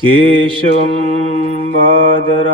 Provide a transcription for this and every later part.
केशवं बादरायणं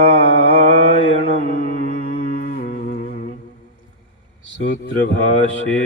सूत्रभाष्ये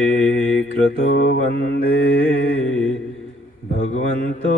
कृतो वन्दे भगवन्तो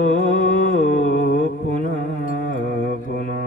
पुनः पुनः।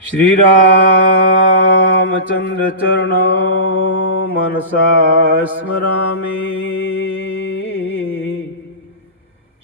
श्रीरामचन्द्र चरणौ मनसा स्मरामि,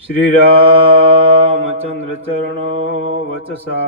श्रीरामचन्द्र चरणौ वचसा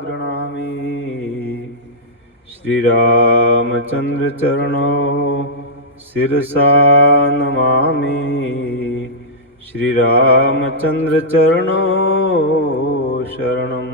गृह्णामि, श्रीरामचन्द्र चरणौ शिरसा नमामि, श्रीरामचन्द्र चरणौ शरणं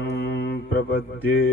प्रपद्ये।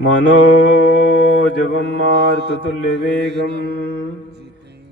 मनोजवं मारुततुल्यवेगं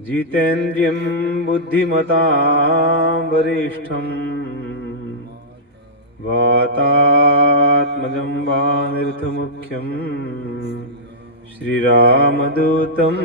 जितेन्द्रियं बुद्धिमतां वरिष्ठं वातात्मजं वानरथमुख्यं श्रीरामदूतं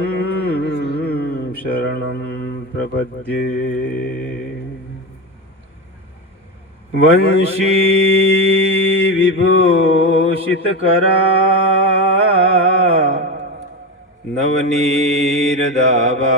शरणं प्रपद्ये। वंशी विभूषितकरा नवनीरदाभा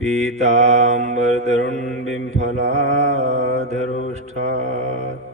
पीताम्बरधरुण्बिम्फलाधरोष्ठात्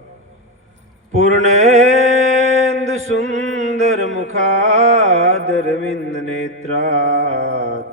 पूर्णेन्दुसुन्दरमुखादरविन्दनेत्रात्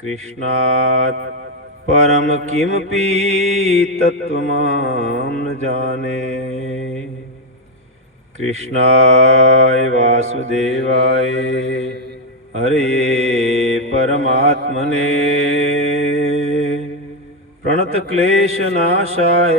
कृष्णात् परम किमपि तत्त्वमां न जाने। कृष्णाय वासुदेवाय हरये परमात्मने प्रणतक्लेशनाशाय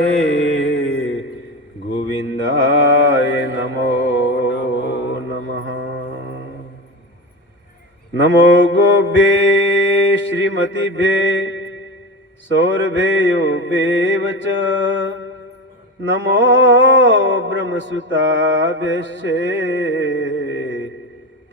गोविन्दाय नमो नमः। नमो गोभ्ये श्रीमतिभ्ये सौरभेयोभ्येव च नमो ब्रह्मसुताभ्यश्च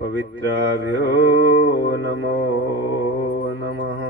पवित्राभ्यो नमो नमः।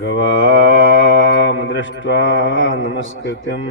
गवां दृष्ट्वा नमस्कृत्यं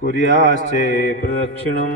कुर्याश्च प्रदक्षिणं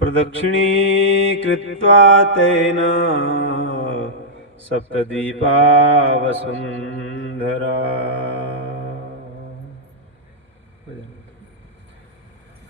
प्रदक्षिणीकृत्वा तेन सप्तद्वीपा वसुन्धरा।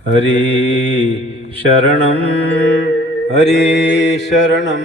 हरि शरणं हरि शरणं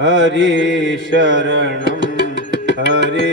हरि शरणं हरि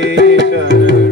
शरणं।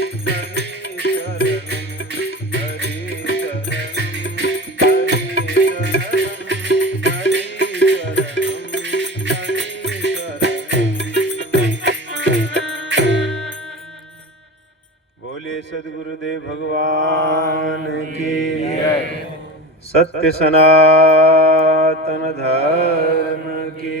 सत्य सनातन धर्म की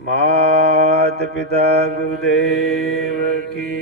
मात पिता गुरुदेव की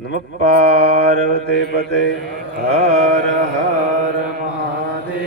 नमः पार्वती पते हर हर महादेव।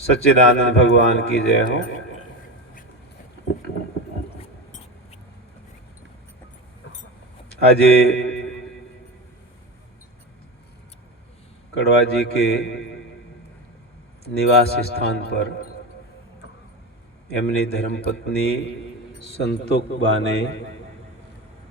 सच्चिदानंद भगवान की जय हो। आज कड़वा जी के निवास स्थान पर एमनी धर्मपत्नी संतोकबा ने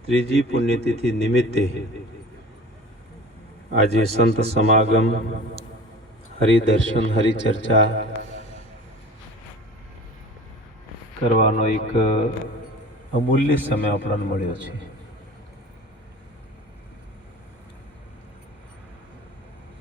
त्रीजी पुण्यतिथि निमित्ते आज संत समागम, हरिदर्शन, हरिचर्चा करवानो एक अमूल्य समय आपने मळ्यो छे।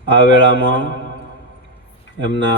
आ वेळामां एमना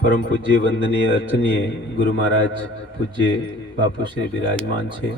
परम पूज्य वंदनीय अर्चनीय गुरु महाराज पूज्य बापू श्री विराजमान छे।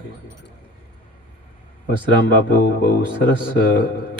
वसराम बापू बहु सरस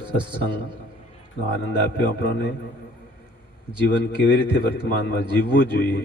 सत्संगनो आनंद आप्यो आपणे। जीवन केवी रीते वर्तमान में जीववुं जोईए।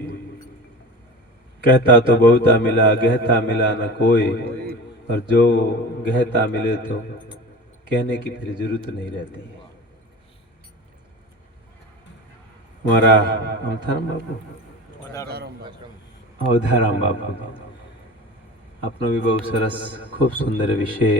कहता तो बहुता मिला, गहता मिला न कोई, और जो गहता मिले तो कहने की फिर जरूरत नहीं रहती। हमारा अमथाराम बापू, अवधाराम बापू, आपनो भी बहुत सरस खूब सुंदर विषय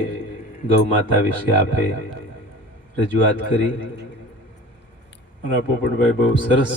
गौ माता विषय आपे रजूआत करी। पोपटभाई बहु सरस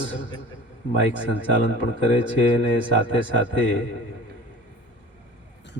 माइक संचालन पण करे छे ने साथे साथे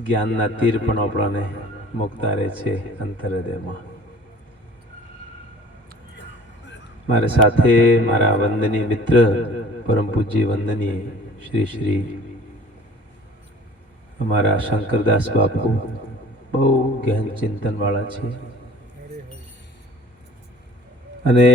ज्ञानना तीर पण आपणाने मुकता रहे छे अंतरहृदयमां। मारे साथे मारा वंदनीय मित्र परम पूज्य वंदनीय श्री श्री हमारा शंकरदास बापू बहु गहन चिंतन वाला छे। अने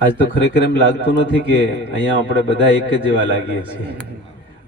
आज तो खरेखर एम लागतुं नथी के अहींया आपणे बधा एक ज जेवा लागीए छीए।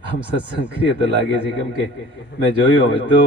आम सत्संग करीए तो लागे छे, केम के मैं जोयो तो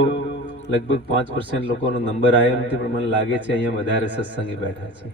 लगभग 5% लोकोनो नंबर आव्यो नथी, पण मने लागे छे अहींया वधारे सत्संगी बैठा छे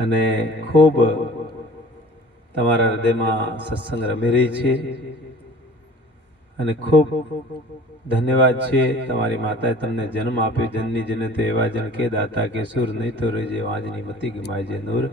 અને ખૂબ તમારા હૃદયમાં સત્સંગ રમી રહી છે। અને ખૂબ ધન્યવાદ છે તમારી માતાએ તમને જન્મ આપ્યો। જનની જને તો એવા જન કે દાતા કે સુર નહીં તો રહેજે વાંજની મતી ગમાય જે નૂર।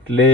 એટલે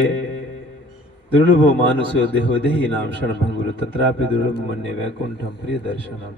દુર્લભો માનુષો દેહો દેહી નામ ક્ષણ ભંગુર તત્રાપી દુર્લભ મન્ય વૈકુંઠમ પ્રિય દર્શનમ।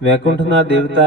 વૈકુંઠના દેવતા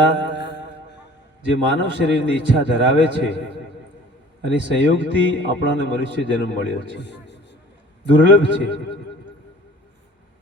જે માનવ શરીરની ઈચ્છા ધરાવે છે અને સંયોગથી આપણાને મનુષ્ય જન્મ મળ્યો છે, દુર્લભ છે।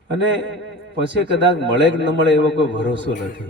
અને પછી કદાચ મળે કે ન મળે એવો કોઈ ભરોસો નથી।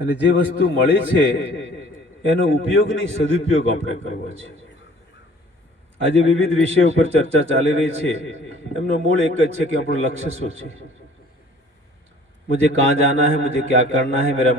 અને જે વસ્તુ મળી છે એનો ઉપયોગની સદુપયોગ આપણે કરવો છે। આજે વિવિધ વિષયો ઉપર ચર્ચા ચાલી રહી છે। એમનો મૂળ એક જ છે કે આપણું લક્ષ્ય શું છે। मुझे कहाँ जाना है, मुझे क्या करना है, मेरा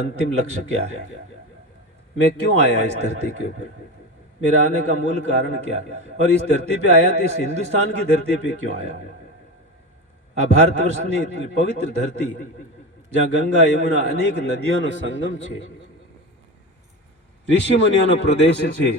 अंतिम लक्ष्य क्या है, मैं क्यों आया इस धरती के ऊपर, मेरा आने का मूल कारण क्या है, और इस धरती पे आया तो इस हिंदुस्तान की धरती पे क्यों आया। आ भारतवर्ष की पवित्र धरती जहाँ गंगा यमुना अनेक नदियों संगम है, ऋषि मुनियों प्रदेश है,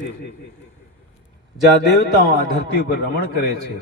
जहाँ देवताओं आ धरती पर रमण करे छे।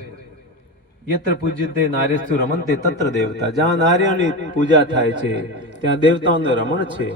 यत्र पूज्यते नार्यस्तु रमन्ते तत्र देवता, जहाँ नारियों की पूजा थाय छे त्यां देवताओं ने रमण छे।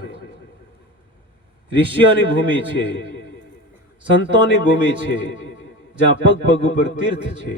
ऋषियों की भूमि छे, संतों की भूमि छे, जहाँ पग पग पर तीर्थ छे।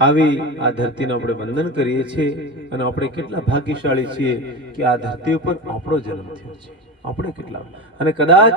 आवी आ धरती આપણે વંદન કરીએ છીએ અને આપણે કેટલા ભાગ્યશાળી છીએ કે આ ધરતી ઉપર આપણો જન્મ થયો છે। આપણે કેટલા અને કદાચ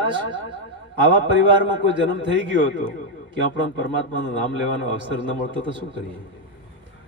આવા પરિવારમાં કોઈ જન્મ થઈ ગયો હતો કે આપણને પરમાત્માનું નામ લેવાનો અવસર ન મળતો તો શું કરીએ।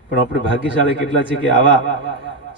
પણ આપણે ભાગ્યશાળી કેટલા છે કે આવા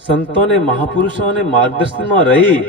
સંતોને મહાપુરુષોને માર્ગદર્શનમાં રહી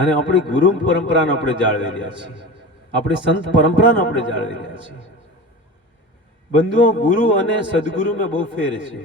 અને આપણી ગુરુ પરંપરાને આપણે જાળવી રહ્યા છીએ, આપણી સંત પરંપરાને આપણે જાળવી રહ્યા છીએ। बंधुओं गुरु अने सदगुरु में बहु फेर छे।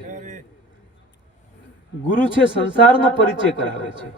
गुरु छे संसारनो परिचय करावे छे।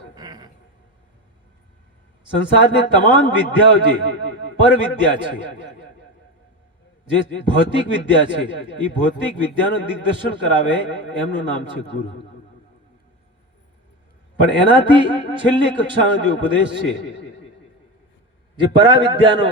संसारनी तमाम विद्याओ जे पर विद्या छे, जे भौतिक विद्या छे, ई भौतिक विद्यानो दिग्दर्शन करावे एमनुं नाम छे गुरु। પણ એનાથી છેલ્લી કક્ષાનો જે ઉપદેશ છે, જે પરાવિદ્યાનો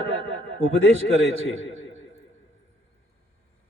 ઉપદેશ કરે છે,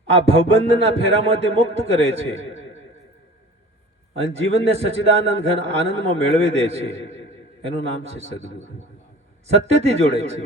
આ ભવબંધના ફેરામાંથી મુક્ત કરે છે અને જીવનને સચ્ચિદાનંદ ઘન આનંદમાં મેળવી દે છે, એનું નામ છે સદગુરુ. સત્યથી જોડે છે.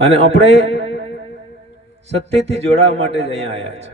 અને આપણે સત્યથી જોડાવા માટે જ અહીંયા આવ્યા છે.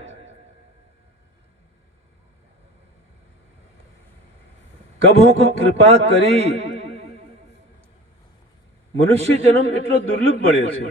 કભો કો કૃપા કરી મનુષ્ય જન્મ એટલો દુર્લભ મળ્યો છે.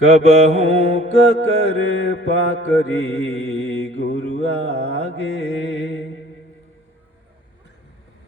કબહુ કૃપા કરી ગુરુ આગે.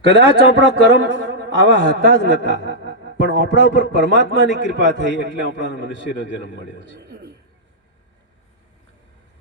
કદાચ આપણા કર્મ આવા હતા જ નતા, પણ આપણા ઉપર પરમાત્માની કૃપા થઈ એટલે આપણાને મનુષ્યનો જન્મ મળ્યો છે.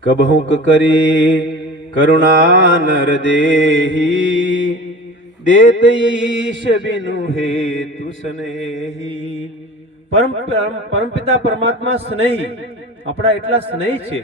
કબહુ કરી કરુણા નર દેહી દેત ઈશ બિનુ હેતુ સ્નેહી. પરમપિતા પરમાત્મા સ્નેહી, આપણા એટલા સ્નેહી છે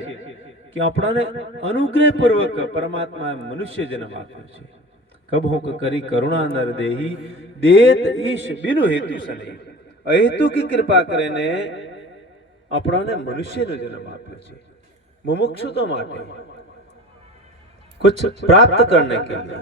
કે આપણને અનુગ્રહ પૂર્વક પરમાત્માએ મનુષ્ય જન્મ આપ્યો છે. કબહુ કરી કરુણા નર દેહી દેત ઈશ બિનુ હેતુ સ્નેહી. અહેતુ की कृपा કરીને આપણને મનુષ્યનો જન્મ આપ્યો છે, મુમુક્ષુતા માટે, कुछ प्राप्त करने के लिए.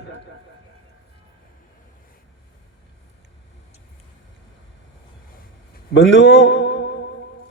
બંધુઓ,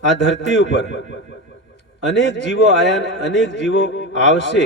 આ ધરતી ઉપર અનેક જીવો આયા, અનેક જીવો આવશે,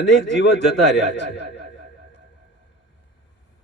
અનેક જીવો જતા રહ્યા છે.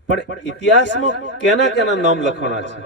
પણ ઇતિહાસમાં કેના કેના નામ લખવાના છે?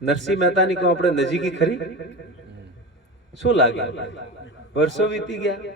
નરસિંહ મહેતાની કો આપણે નજીકી ખરી? શું લાગે? વર્ષો વીતી ગયા.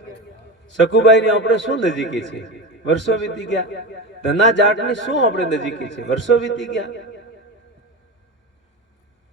સકુબાઈ ની આપણે શું નજીકી છે? વર્ષો વીતી ગયા. ધના જાટ ની શું આપણે નજીકી છે? વર્ષો વીતી ગયા.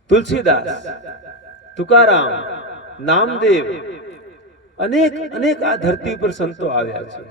તુલસીદાસ, તુકારામ, નામદેવ, અનેક અનેક આ ધરતી પર સંતો આવ્યા છે,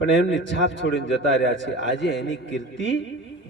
પણ એમની છાપ છોડીને જતા રહ્યા છે. આજે એની કીર્તિ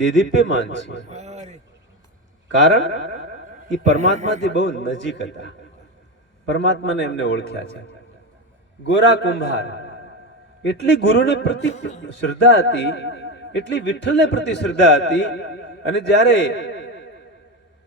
દેદીપ્યમાન છે, કારણ એ પરમાત્માથી બહુ નજીક હતા, પરમાત્માને એમને ઓળખ્યા છે. ગોરા કુંભાર, એટલી ગુરુને પ્રતિ શ્રદ્ધા હતી, એટલી વિઠ્ઠલને પ્રતિ શ્રદ્ધા હતી, અને જ્યારે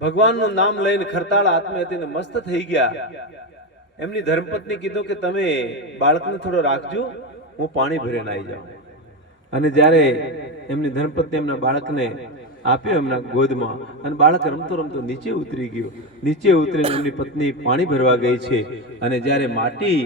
ભગવાનનું નામ લઈને ખરતાળ આત્મહત્યાને મસ્ત થઈ ગયા, એમની ધર્મપત્ની કીધું કે તમે બાળકને થોડો રાખજો, હું પાણી ભરીને આવી જાઉં. અને જ્યારે એમની ધર્મપત્ની એમના બાળકને આપ્યો એમના ગોદમાં, અને બાળક રમતો રમતો નીચે ઉતરી ગયો. નીચે ઉતરીને એમની પત્ની પાણી ભરવા ગઈ છે, અને જ્યારે માટી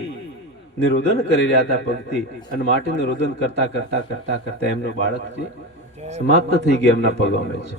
ને રોદન કરી રહ્યા હતા પગથી, અને માટીનું રોદન કરતા કરતા કરતા કરતા એમનું બાળક છે સમાપ્ત થઈ ગયા એમના પગોમાં છે.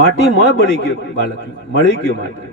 માટી મોય બની ગયો, બાળક મળી ગયો માટી.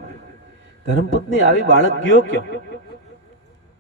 ધર્મપત્ની આવી, બાળક ગયો ક્યાં?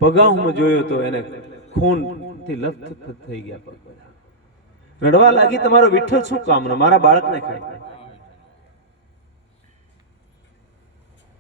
પગાઉમાં જોયો તો એને ખૂન થી લથપથ થઈ ગયા પગ બધા. રડવા લાગી, તમારો વિઠ્ઠલ શું કામનો? મારા બાળકને ખાઈ.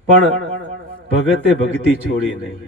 પણ ભગતે ભક્તિ છોડી નહીં,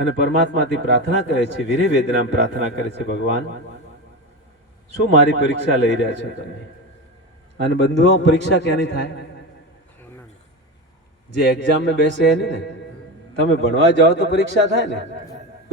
અને પરમાત્માથી પ્રાર્થના કરે છે, વીરે વેદનામ પ્રાર્થના કરે છે, ભગવાન શું મારી પરીક્ષા લઈ રહ્યા છો તમે? અને બંધુઓ, પરીક્ષા ક્યાંની થાય? જે એક્ઝામ में બેસે એની ને. તમે ભણવા જાઓ તો પરીક્ષા થાય ને.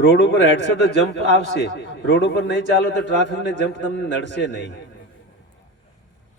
રોડ ઉપર હેડશો તો જમ્પ આવશે, રોડ ઉપર નહીં ચાલો તો ટ્રાફિક ને જમ્પ તમને નડશે નહીં.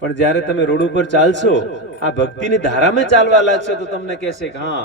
પણ જ્યારે તમે રોડ ઉપર ચાલશો, આ ભક્તિની ધારામાં ચાલવા લાગશો, તો તમને કહેશે કે હા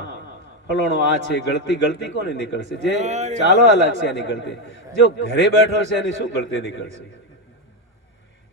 ફલાણો આ છે. ગળતી ગળતી કોની નીકળશે? જે ચાલવા લાગશે એની ગળતી. જો ઘરે બેઠો છે એની શું ગળતી નીકળશે?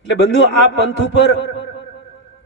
એટલે બંધુ, આ પંથ ઉપર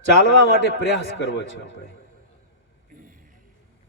ચાલવા માટે પ્રયાસ કરવો છે આપણે.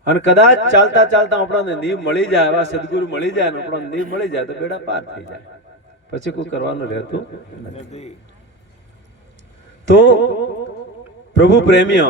અને કદાચ ચાલતા ચાલતા આપણને નીવ મળી જાય, એવા સદગુરુ મળી જાય, આપણને નીવ મળી જાય તો બેડા પાર થઈ જાય, પછી કોઈ કરવાનું રહેતું નથી. તો પ્રભુ પ્રેમીઓ,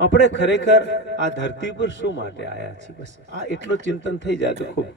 આપણે ખરેખર આ ધરતી પર શું માટે આયા છીએ? બસ આ એટલું ચિંતન થઈ જાય તો ખૂબ.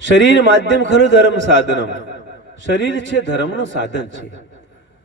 શરીર માધ્યમ ખરું ધર્મ સાધનમ. શરીર છે ધર્મનું સાધન છે.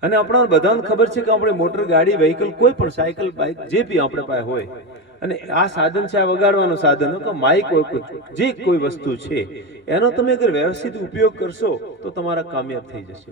અને આપણને બધાને ખબર છે કે આપણે મોટર ગાડી વ્હીકલ કોઈ પણ સાયકલ બાઇક જે બી આપણે પાસે હોય, અને આ સાધન છે, આ વગાડવાનું સાધન, કે માઇક હોય, જે કોઈ વસ્તુ છે, એનો તમે અગર વ્યવસ્થિત ઉપયોગ કરશો તો તમારા કામયાબ થઈ જશે.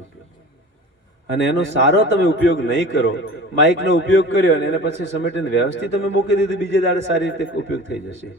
અને એનો સારો તમે ઉપયોગ નહીં કરો, માઇકનો ઉપયોગ કર્યો અને એને પછી સમેટીને વ્યવસ્થિત તમે મૂકી દીધું, બીજે દાડે સારી રીતે ઉપયોગ થઈ જશે.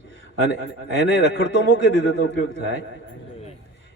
અને એને રખડતો મૂકી દીધો તો ઉપયોગ થાય.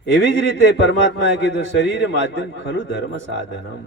એવી જ રીતે પરમાત્માએ કીધું શરીર માધ્યમ ખલું ધર્મ સાધનમ.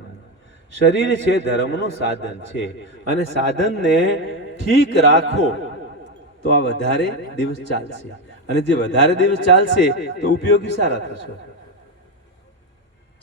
શરીર છે ધર્મનું સાધન છે, અને સાધનને ઠીક રાખો તો આ વધારે દિવસ ચાલશે, અને જે વધારે દિવસ ચાલશે તો ઉપયોગી સારા થશે.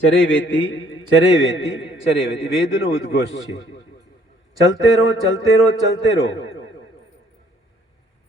ચરેવેતી ચરેવેતી ચરેવેતી વેદનો ઉદ્ઘોષ છે. ચલતે રહો ચલતે રહો ચલતે રહો,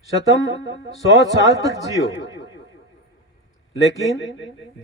शतम 100 साल तक जियो, लेकिन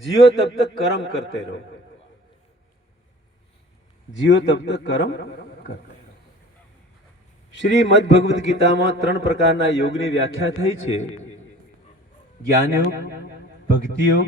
जियो तब तक कर्म करते रहो. जियो तब तक कर्म करते. श्रीमद् भगवद गीताમાં 3 પ્રકારના યોગની વ્યાખ્યા થઈ છે: જ્ઞાન યોગ, ભક્તિ યોગ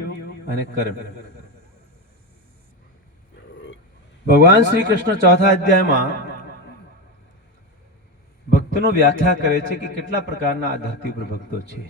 અને કર્મ. ભગવાન શ્રી કૃષ્ણ ચોથા અધ્યાયમાં ભક્તનો વ્યાખ્યા કરે છે કે કેટલા પ્રકારના આ ધરતી પર ભક્તો છે.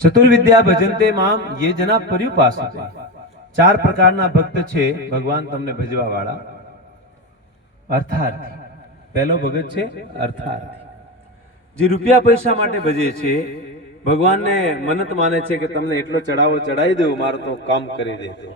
ચતુર્વિદ્યા ભજન્તે મામ યે જના પર્યુપાસતે. 4 પ્રકારના ભક્ત છે ભગવાન તમને ભજવા વાળા. અર્થાર્થી, પહેલો ભગત છે અર્થાર્થી, જે રૂપિયા પૈસા માટે ભજે છે. ભગવાનને મન્નત માને છે કે તમને એટલો ચડાવો ચડાવી દઉં, મારો તો કામ કરી દેતો.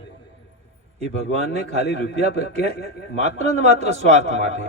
એ ભગવાનને ખાલી રૂપિયા કે માત્ર ને માત્ર સ્વાર્થ માટે.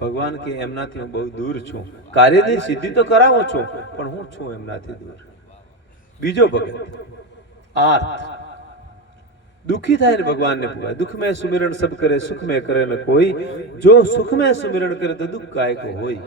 ભગવાન કે એમનાથી હું બહુ દૂર છું, કાર્યની સિદ્ધિ તો કરાવો છો પણ હું છું એમનાથી દૂર. બીજો ભગત આર્ત, દુખી થાય ને ભગવાનને પુકારે. દુઃખ મેં સુમિરણ સબ કરે, સુખ મેં કરે ન કોઈ, જો સુખ મેં સુમિરણ કરે તો દુઃખ કાય કો હોય.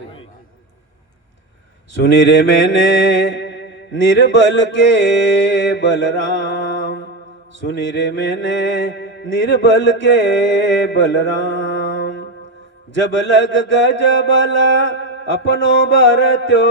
સુની રે मैंने निर्बल के बलराम, सुनी रे मैंने निर्बल के बलराम, जब लग गज बल अपनो बरत्यो,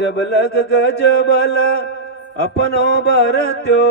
जब लग गज बल अपनो बरत्यो,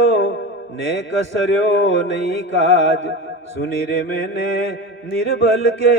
ने कसर्यो नहीं काज, सुनी रे मैंने निर्बल के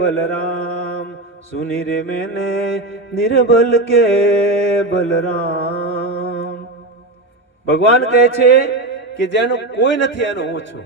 बलराम, सुनी रे मैंने निर्बल के बलराम. ભગવાન કહે છે કે જેનો કોઈ નથી એનો હું છું.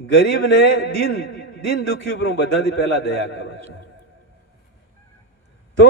ગરીબને દિન દુખી ઉપર હું બધાથી પહેલા દયા કરું છું. તો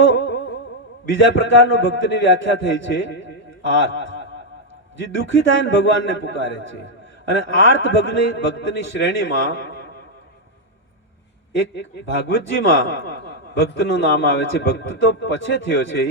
બીજા પ્રકારનો ભક્તની વ્યાખ્યા થઈ છે આર્ત, જે દુખી થાય ને ભગવાનને પુકારે છે. અને આર્ત ભક્તની શ્રેણીમાં એક ભાગવતજીમાં ભક્તનું નામ આવે છે. ભક્ત તો પછી થયો છે,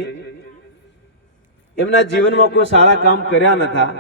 એમના જીવનમાં કોઈ સારા કામ કર્યા નતા,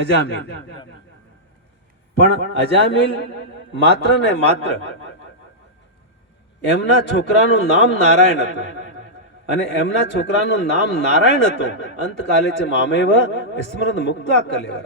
અજામિલ. પણ અજામિલ માત્ર ને માત્ર એમના છોકરાનું નામ નારાયણ હતું, અને એમના છોકરાનું નામ નારાયણ હતું. અંતકાલે છે મામેવ સ્મરણ મુક્તા કલેવર,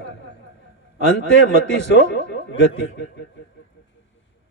અંતે મતિસો गति.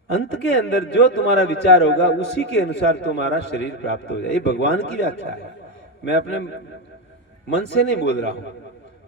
अंत के अंदर जो तुम्हारा विचार होगा उसी के अनुसार तुम्हारा शरीर प्राप्त हो जाए. ये भगवान की व्याख्या है, मैं अपने मन से नहीं बोल रहा हूं.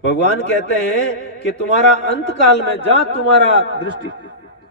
भगवान कहते हैं कि तुम्हारा अंत काल में जहां तुम्हारा दृष्टि,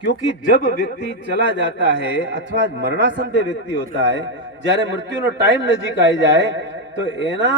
क्योंकि जब व्यक्ति चला जाता है अथवा मरणासन पे व्यक्ति होता है, જ્યારે મૃત્યુનો ટાઈમ નજીક આવી જાય તો એના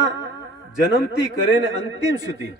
જન્મથી કરીને અંતિમ સુધી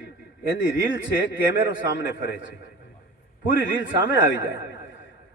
એની રીલ છે કેમેરો સામે ફરે છે. પૂરી રીલ સામે આવી જાય.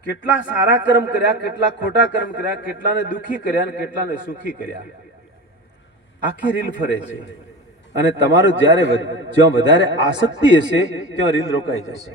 કેટલા સારા કર્મ કર્યા, કેટલા ખોટા કર્મ કર્યા, કેટલાને દુખી કર્યા અને કેટલાને સુખી કર્યા, આખી રીલ ફરે છે. અને તમારો જ્યારે જ્યાં વધારે આસક્તિ હશે ત્યાં રીલ રોકાઈ જશે,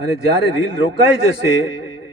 અને જ્યારે રીલ રોકાઈ જશે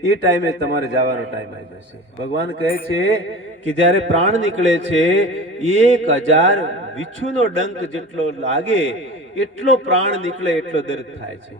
એ ટાઈમે તમારે જવાનો ટાઈમ આવી જશે. ભગવાન કહે છે કે જ્યારે પ્રાણ નીકળે છે 1000 વિછુનો ડંક જેટલો લાગે એટલો પ્રાણ નીકળે એટલો દર્દ થાય છે.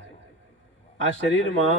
આ શરીરમાં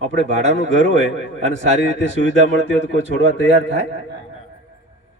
આપણે ભાડાનું ઘર હોય અને સારી રીતે સુવિધા મળતી હોય તો કોઈ છોડવા તૈયાર થાય?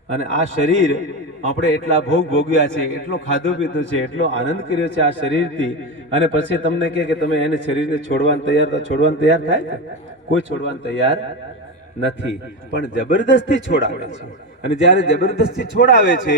અને આ શરીર આપણે એટલા ભોગ ભોગ્યા છે, એટલો ખાધો પીધો છે, એટલો આનંદ કર્યો છે આ શરીરથી, અને પછી તમને કહે કે તમે એને શરીરને છોડવાનું તૈયાર થાય? કોઈ છોડવાનું તૈયાર નથી, પણ જબરદસ્તી છોડાવે છે. અને જ્યારે જબરદસ્તી છોડાવે છે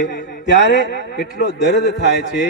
ત્યારે એટલો દર્દ થાય છે,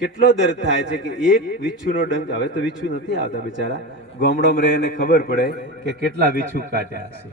કેટલો દર્દ થાય છે કે એક વિચ્છુનો ડંક, હવે તો વિચ્છુ નથી આવતા બિચારા, ગામડામાં રહીને ખબર પડે કે કેટલા વિચ્છુ કાટ્યા હશે.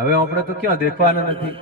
હવે આપણે તો ક્યાં દેખવાના નથી.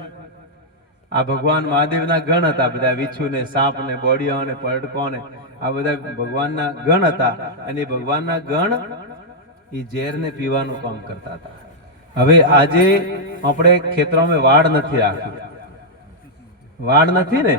આ ભગવાન મહાદેવના ગણ હતા બધા, વિચ્છુ ને, સાપ ને, બોડિયા ને, પડકો ને, આ બધા ભગવાનના ગણ હતા અને એ ભગવાનના ગણ એ ઝેરને પીવાનું કામ કરતા હતા. હવે આજે આપણે ખેતરોમાં વાડ નથી રાખી, વાડ નથી ને,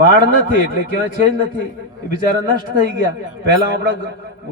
વાડ નથી એટલે કહેવાય છે જ નથી, એ બિચારા નષ્ટ થઈ ગયા. પહેલા આપણા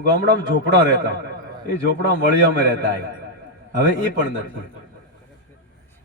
ગામડામાં ઝોપડા રહેતા, એ ઝોપડા વળિયામાં રહેતા, હવે એ પણ નથી.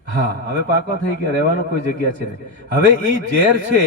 હા, હવે પાકો થઈ ગયા, રહેવાનો કોઈ જગ્યા છે નહીં. હવે એ ઝેર છે,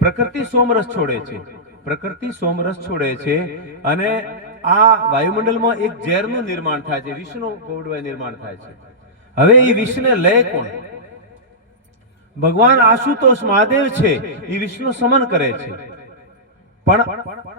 પ્રકૃતિ સોમરસ છોડે છે, પ્રકૃતિ સોમરસ છોડે છે અને આ વાયુમંડળમાં એક ઝેરનું નિર્માણ થાય છે, વિષનું કોવડવાય નિર્માણ થાય છે. હવે એ વિષને લે કોણ? ભગવાન આશુતોષ મહાદેવ છે, એ વિષનું સમન કરે છે. પણ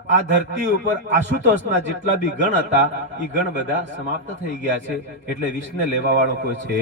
આ ધરતી ઉપર આશુતોષના જેટલા બી ગણ હતા એ ગણ બધા સમાપ્ત થઈ ગયા છે, એટલે વિષને લેવા વાળો કોઈ છે.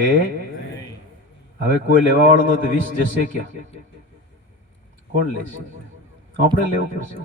હવે કોઈ લેવા વાળો નો તો વિષ જશે ક્યાં? કોણ લેશે? આપણે લેવું પડશે.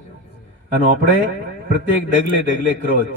અને આપણે પ્રત્યેક ડગલે ડગલે ક્રોધ,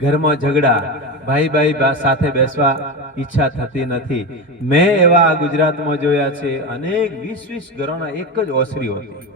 ઘરમાં ઝઘડા, ભાઈ ભાઈ સાથે બેસવા ઈચ્છા થતી નથી. મેં એવા આ ગુજરાતમાં જોયા છે, અનેક 20-20 ઘરોના એક જ ઓસરી હતી,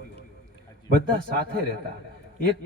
બધા સાથે રહેતા. એક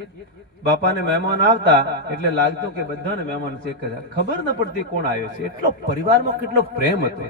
બાપાને મહેમાન આવતા એટલે લાગતું કે બધાને મહેમાન છે, ખબર ન પડતી કોણ આવ્યો છે. એટલો પરિવારમાં કેટલો પ્રેમ હતો.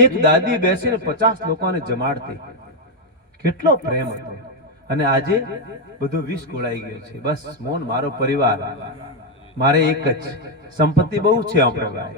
એક દાદી બેસીને 50 લોકોને જમાડતી, કેટલો પ્રેમ હતો. અને આજે બધું વિષ ગોળાઈ ગયો છે. બસ મોન મારો પરિવાર, મારે એક જ સંપત્તિ બહુ છે, આપણે ભાઈ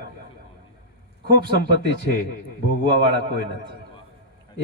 ખૂબ સંપત્તિ છે, ભોગવા વાળા કોઈ નથી.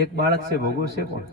એક બાળક છે, ભોગવશે કોણ?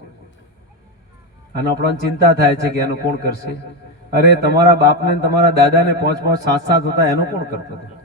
અને આપણને ચિંતા થાય છે કે એનું કોણ કરશે? અરે તમારા બાપને તમારા દાદાને 5-5 7-7 હતા, એનું કોણ કરતો હતો?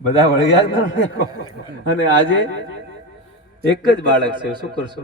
બધા વળી ગયા. અને આજે એક જ બાળક છે, શું કરશો?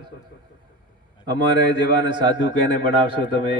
અમારે જેવાને સાધુ કેને બનાવશો તમે?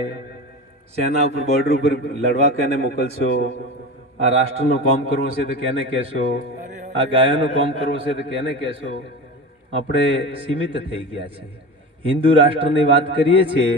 સેના ઉપર બોર્ડર ઉપર લડવા કેને મોકલશો? આ રાષ્ટ્રનું કામ કરવું છે તો કેને કહેશો? આ ગાયોનું કામ કરવું છે તો કેને કહેશો? આપણે સીમિત થઈ ગયા છે. હિન્દુ રાષ્ટ્રની વાત કરીએ છીએ,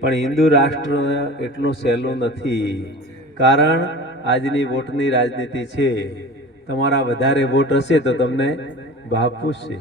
પણ હિન્દુ રાષ્ટ્ર એટલું સહેલું નથી. કારણ આજની વોટની રાજનીતિ છે. તમારા વધારે વોટ હશે તો તમને ભાવ પૂછશે,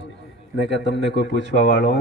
ને કે તમને કોઈ પૂછવા વાળો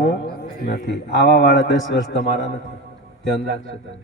નથી. આવા વાળા 10 વર્ષ તમારા નથી, ધ્યાન રાખજો. તમે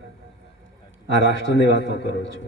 આ રાષ્ટ્રની વાતો કરો છો.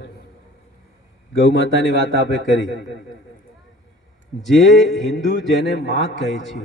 ગૌ માતાની વાત આપણે કરી. જે હિન્દુ જેને માં કહે છે,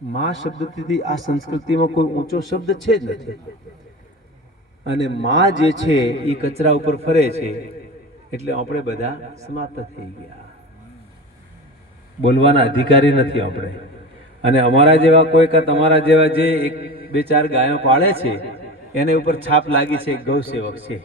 માં શબ્દથી આ સંસ્કૃતિમાં કોઈ ઊંચો શબ્દ છે જ નથી. અને માં જે છે એ કચરા ઉપર ફરે છે, એટલે આપણે બધા સમાપ્ત થઈ ગયા, બોલવાના અધિકારી નથી આપણે. અને અમારા જેવા કોઈ કે તમારા જેવા જે 1-2-4 ગાયો પાળે છે, એને ઉપર છાપ લાગી છે ગૌ સેવક છે.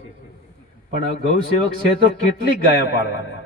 પણ ગૌ સેવક છે તો કેટલીક ગાયો પાળવાના?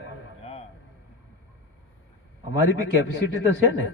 અમારી બી કેપેસિટી તો છે ને.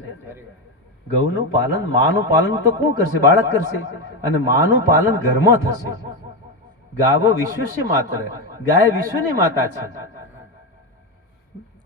ગૌનું પાલન, માનું પાલન તો કોણ કરશે? બાળક કરશે. અને માનું પાલન ઘરમાં થશે. ગાવો વિશ્વસ્ય માતર, ગાય વિશ્વની માતા છે.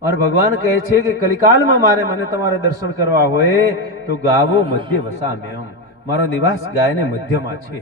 और भगवान કહે છે કે કલિકાલમાં મને તમારે દર્શન કરવા હોય તો ગાવો મધ્ય વસામ્યહમ, મારો નિવાસ ગાયને મધ્યમાં છે.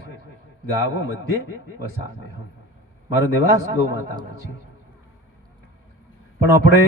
ગાવો મધ્ય વસામ્યહમ, મારો નિવાસ ગૌ માતામાં છે. પણ આપણે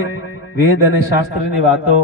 વેદ અને શાસ્ત્રની વાતો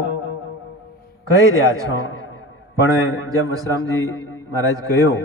કહી રહ્યા છો, પણ જેમ વસરામજી મહારાજ કહ્યું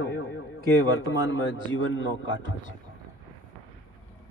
કે વર્તમાનમાં જીવનનો કાંઠો છે,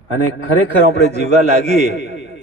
અને ખરેખર આપણે જીવવા લાગીએ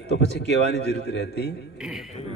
તો પછી કહેવાની જરૂર રહેતી નથી.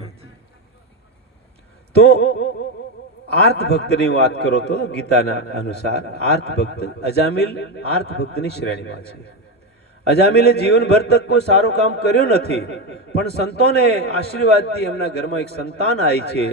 તો આર્ત ભક્તની વાત કરો તો ગીતાના અનુસાર આર્ત ભક્ત અજામિલ આર્ત ભક્તની શ્રેણીમાં છે. અજામિલે જીવનભર તક કોઈ સારું કામ કર્યું નથી, પણ સંતોને આશીર્વાદથી એમના ઘરમાં એક સંતાન આવી છે,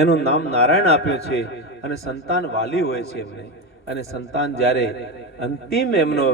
એનું નામ નારાયણ આપ્યું છે. અને સંતાન વાલી હોય છે એમને, અને સંતાન જ્યારે અંતિમ એમનો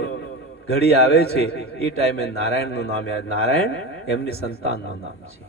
ઘડી આવે છે એ ટાઈમે નારાયણનું નામ યાદ. નારાયણ એમની સંતાનનું નામ છે,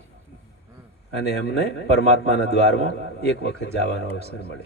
અને એમને પરમાત્માના દ્વારમાં એક વખત જવાનો અવસર મળે.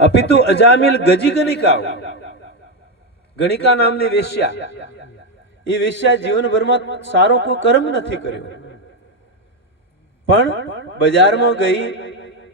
અપિતુ અજામિલ ગજી ગણિકા, ગણિકા નામની વેશ્યા, એ વેશ્યા જીવનભરમાં સારો કોઈ કર્મ નથી કર્યો, પણ બજારમાં ગઈ,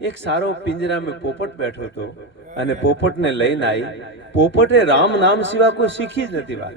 એક સારો પિંજરામાં પોપટ બેઠો હતો અને પોપટને લઈને આવી. પોપટે રામ નામ સિવાય કોઈ શીખી જ નથી વાત.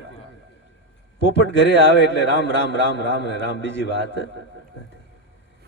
પોપટ ઘરે આવે એટલે રામ રામ રામ રામ ને રામ, બીજી વાત નથી.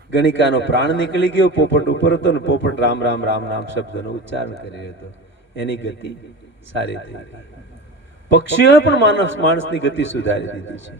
ગણિકાનો પ્રાણ નીકળી ગયો, પોપટ ઉપર હતો ને પોપટ રામ રામ રામ નામ શબ્દનો ઉચ્ચારણ કરી હતો. એની ગતિ સારી થઈ ગઈ. પક્ષીઓએ પણ માણસની ગતિ સુધારી દીધી છે.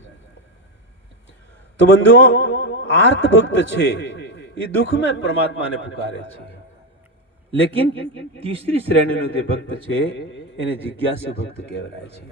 તો બંધુઓ, આર્ત ભક્ત છે એ દુઃખ में પરમાત્માને પુકારે છે, લેકિન તીસરી શ્રેણીનો જે ભક્ત છે એને જિજ્ઞાસુ ભક્ત કહેવાય છે.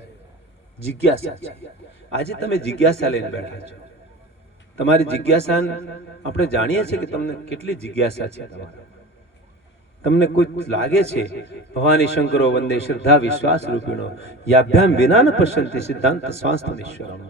જિજ્ઞાસા છે. આજે તમે જિજ્ઞાસા લઈને બેઠા છો. તમારી જિજ્ઞાસા આપણે જાણીએ છીએ કે તમને કેટલી જિજ્ઞાસા છે. તમને કોઈ લાગે છે ભવાની શંકરો વંદે શ્રદ્ધા વિશ્વાસ રૂપિણો યાભ્યામ વિના ન પશ્યંતિ સિદ્ધાંત સ્વાસ્થ્યમીશ્વરમ.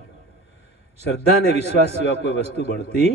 શ્રદ્ધા અને વિશ્વાસ સિવાય કોઈ વસ્તુ બનતી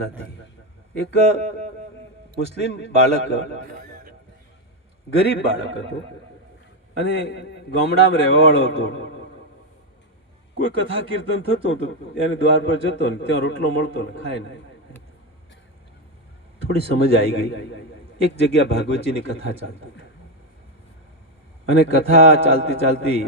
નથી. એક મુસ્લિમ બાળક, ગરીબ બાળક હતો અને ગામડામાં રહેવાવાળો હતો. કોઈ કથા કીર્તન થતું તો એને દ્વાર પર જતો ને ત્યાં રોટલો મળતો ને ખાય ને. થોડી સમજ આવી ગઈ. એક જગ્યા ભાગવતજીની કથા ચાલતી અને કથા ચાલતી ચાલતી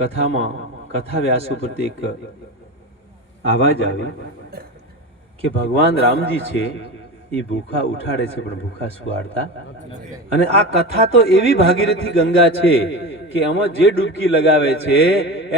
કથામાં કથા વ્યાસ ઉપરથી એક આવાજ આવી કે ભગવાન રામજી છે એ ભૂખા ઉઠાડે છે પણ ભૂખા સુવાડતા. અને આ કથા તો એવી ભાગીરથી ગંગા છે કે આમાં જે ડૂબકી લગાવે છે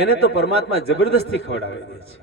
એને તો પરમાત્મા જબરદસ્તી ખવડાવી દે છે.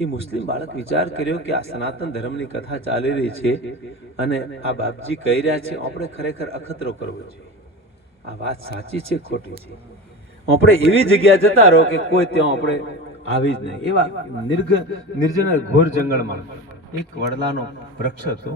એ મુસ્લિમ બાળક વિચાર કર્યો કે આ સનાતન ધર્મની કથા ચાલી રહી છે અને આ બાપજી કહી રહ્યા છે, આપણે ખરેખર અખતરો કરવો જોઈએ. આ વાત સાચી છે ખોટી છે? આપણે એવી જગ્યા જતા રહો કે કોઈ ત્યાં આપણે આવી જ નહીં. એવા નિર્જન ઘોર જંગલમાં એક વડલાનો વૃક્ષ હતો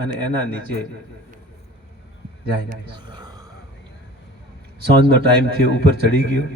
અને એના નીચે જાય. સાંજનો ટાઈમ થયો, ઉપર ચડી ગયો.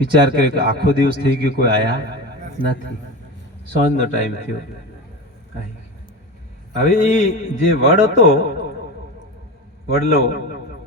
વિચાર કર્યો કે આખો દિવસ થઈ ગયો, કોઈ આયા નથી. સાંજનો ટાઈમ થયો. હવે એ જે વડ હતો વડલો,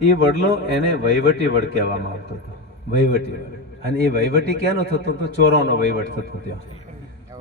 એ વડલો એને વહીવટી વડ કહેવામાં આવતો હતો. વહીવટી વડ. અને એ વહીવટી ક્યાંનો થતો હતો? ચોરોનો વહીવટ થતો. ત્યાં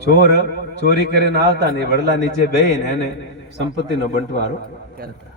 ચોર ચોરી કરીને આવતા ને એ વડલા નીચે બેહીને એને સંપત્તિનો બંટવારો કરતા.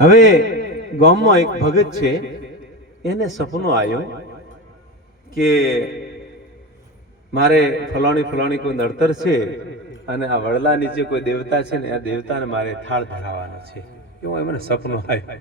હવે ગામમાં એક ભગત છે, એને સપનું આવ્યું કે મારે ફલાણી ફલાણી કોઈ નડતર છે અને આ વડલા નીચે કોઈ દેવતા છે ને આ દેવતાને મારે થાળ ધરાવવાનો છે. એવું મને સપનું આવ્યું.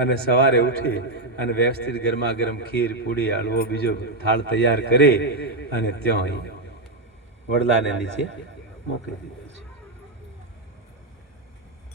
અને સવારે ઉઠી અને વ્યવસ્થિત ગરમા ગરમ ખીર પૂડી હળવો બીજો થાળ તૈયાર કરી અને ત્યાં વડલાને નીચે મોકલી દીધો છે.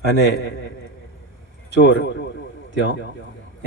અને ચોર ત્યાં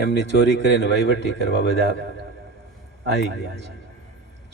એમની ચોરી કરીને વહીવટી કરવા બધા આવી ગયા છે.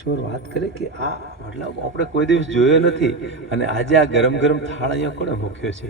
ચોર વાત કરે કે આ વડલા આપણે કોઈ દિવસ જોયો નથી અને આજે આ ગરમ ગરમ થાળ અહીંયા કોણે મૂક્યો છે?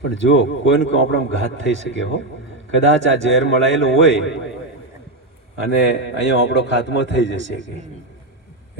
પણ જો કોઈને કોઈ આપણે ઘાત થઈ શકે હો. કદાચ આ ઝેર મળાયેલું હોય અને અહીંયા આપણો ખાતમો થઈ જશે કે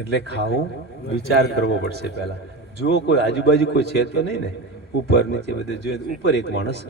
એટલે ખાવું વિચાર કરવો પડશે પહેલા. જો કોઈ આજુબાજુ કોઈ છે તો નહીં ને? ઉપર નીચે બધે જોઈએ. ઉપર એક માણસ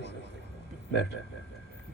બેઠો.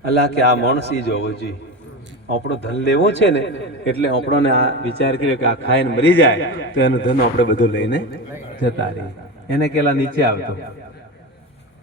અલ્લાહ કે આ માણસ ઈ જ હોવો જોઈએ. આપણો ધન લેવો છે ને એટલે આપણને આ વિચાર કર્યો કે આ ખાઈને મરી જાય તો એનું ધન આપણે બધું લઈને જતા રહીએ. એને કેલા નીચે આવતો.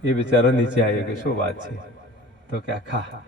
એ બિચારો નીચે આવ્યો કે શું વાત છે? તો કે આ ખા.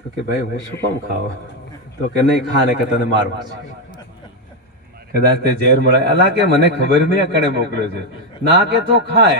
તો કે ભાઈ હું શું કામ ખાવ? તો કે નહીં ખા ને કે તને મારવું છે. કદાચ તે ઝેર મળે. અલા કે મને ખબર નહીં આ કણે મોકલ્યો છે. ના કે તો ખા.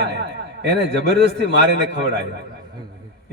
એને જબરદસ્તી મારીને ખવડાવ્યો.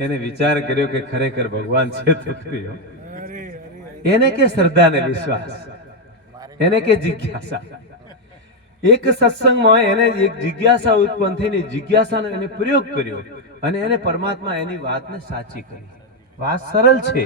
એને વિચાર કર્યો કે ખરેખર ભગવાન છે તો કર્યો. એને કે શ્રદ્ધા ને વિશ્વાસ, એને કે જિજ્ઞાસા. એક સત્સંગમાં એને એક જિજ્ઞાસા ઉત્પન્ન થઈને જિજ્ઞાસાનો એને પ્રયોગ કર્યો અને એને પરમાત્મા એની વાતને સાચી કરી. વાત સરળ છે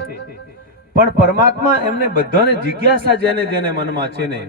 પણ પરમાત્મા એમને બધાને જિજ્ઞાસા જેને જેને મનમાં છે ને,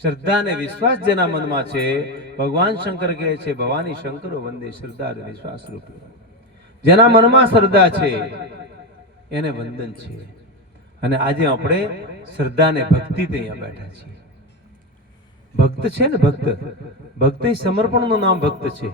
શ્રદ્ધા અને વિશ્વાસ જેના મનમાં છે, ભગવાન શંકર કહે છે ભવાની શંકરો વંદે શ્રદ્ધા અને વિશ્વાસ રૂપે. જેના મનમાં શ્રદ્ધા છે એને વંદન છે. અને આજે આપણે શ્રદ્ધા અને ભક્તિ અહીંયા બેઠા છીએ. ભક્ત છે ને, ભક્ત ભક્તિ સમર્પણનું નામ ભક્ત છે.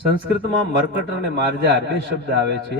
સંસ્કૃતમાં મરકટ અને મારજાર બે શબ્દ આવે છે.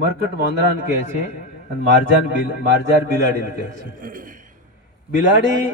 મરકટ વાંદરાને કહે છે અને મારજાર બિલાડીને કહે છે. બિલાડી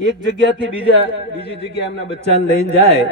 એક જગ્યાથી બીજી જગ્યાએ એમના બચ્ચાને લઈને જાય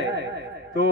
તો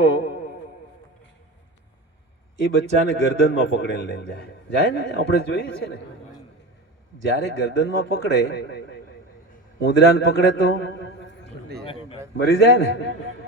એ બચ્ચાને ગરદનમાં પકડીને લઈને જાય ને. આપણે જોઈએ છે ને, જ્યારે ગરદનમાં પકડે, ઉંદરાને પકડે તો મરી જાય ને.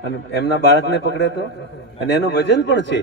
અને એમના બાળકને પકડે તો, અને એનું વજન પણ છે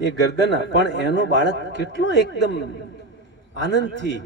એ ગરદન, પણ એનો બાળક કેટલો એકદમ આનંદથી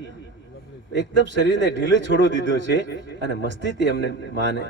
એકદમ શરીરને ઢીલો છોડો દીધો છે અને મસ્તીથી એમને માને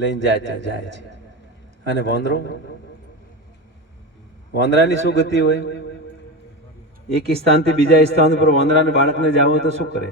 લઈને જાય છે. અને વાંદરાની શું ગતિ હોય? એક સ્થાનથી બીજા સ્થાન ઉપર વાંદરાને બાળકને જાવ તો શું કરે?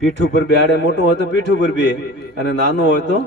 પીઠ ઉપર બેહાડે. મોટું હોય તો પીઠ ઉપર બે, અને નાનું હોય તો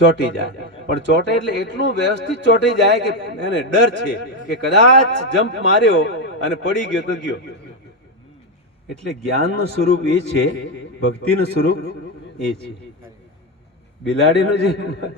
ચોટી જાય. પણ ચોટે એટલે એટલું વ્યવસ્થિત ચોટી જાય કે એને ડર છે કે કદાચ જમ્પ માર્યો અને પડી ગયો તો ગયો. એટલે જ્ઞાનનું સ્વરૂપ એ છે, ભક્તિનું સ્વરૂપ એ છે. બિલાડીનું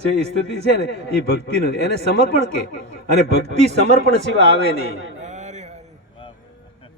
જે સ્થિતિ છે ને એ ભક્તિનું, એને સમર્પણ કે. અને ભક્તિ સમર્પણ સિવાય આવે નહીં.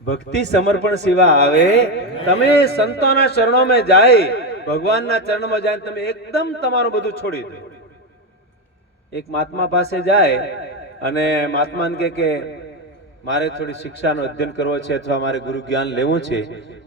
ભક્તિ સમર્પણ સિવાય આવે. તમે સંતોના ચરણોમાં જાય, ભગવાનના ચરણમાં જાય, તમે એકદમ તમારું બધું છોડી દો. એક મહાત્મા પાસે જાય અને મહાત્માને કે મારે થોડી શિક્ષાનો અધ્યયન કરવો છે અથવા મારે ગુરુ જ્ઞાન લેવું છે.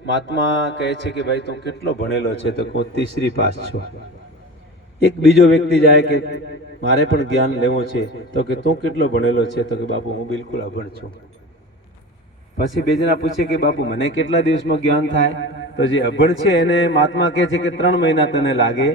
મહાત્મા કહે છે કે ભાઈ તું કેટલો ભણેલો છે? તો હું 3રી પાસ છું. એક બીજો વ્યક્તિ જાય કે મારે પણ જ્ઞાન લેવું છે. તો કે તું કેટલો ભણેલો છે? તો કે બાપુ હું બિલકુલ અભણ છું. પછી બે જણા પૂછે કે બાપુ મને કેટલા દિવસમાં જ્ઞાન થાય? તો જે અભણ છે એને મહાત્મા કહે છે કે 3 મહિના તને લાગે,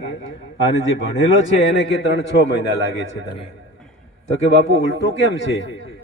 અને જે ભણેલો છે એને કે 3-6 મહિના લાગે છે તને. તો કે બાપુ ઉલટું કેમ છે?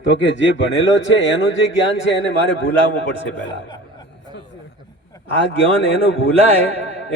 તો કે જે ભણેલો છે એનું જે જ્ઞાન છે એને મારે ભૂલાવવું પડશે પહેલા. આ જ્ઞાન એનું ભૂલાય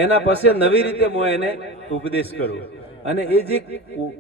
એના પછી નવી રીતે હું એને ઉપદેશ કરું. અને એ જે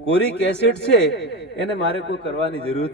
કોરી કેસેટ છે એને મારે કોઈ કરવાની જરૂર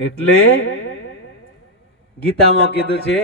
એટલે ગીતામાં કીધું છે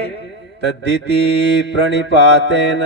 તદ્ધિતિ પ્રણિપાતેન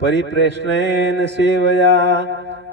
પરિપ્રેષ્ણેન સેવયા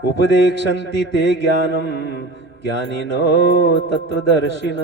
ઉપદેક્ષંતિ તે જ્ઞાનમ ज्ञानिनो तत्वदर्शिन।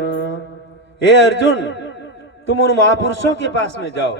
हे अर्जुन, तुम उन महापुरुषों के पास में जाओ।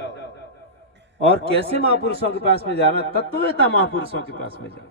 और कैसे महापुरुषों के पास में जाना? तत्ववेता महापुरुषों के पास में जाओ।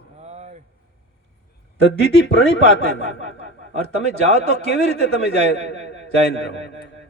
तद्दिति प्रणिपाते न। और तमे जाओ तो केवी रीते तमे जाइन रहो।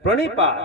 प्रणिपात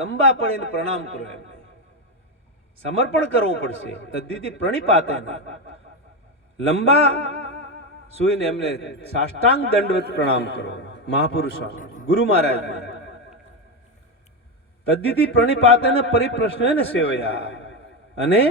लंबा पड़ीने प्रणाम करो, समर्पण करवू पड़शे। तद्दिति प्रणिपाते न, लंबा सुईने एमने साष्टांग दंडवत प्रणाम करो महापुरुषों गुरु महाराज ने। तद्दिति प्रणिपातेन परिप्रश्नेन सेवया, अने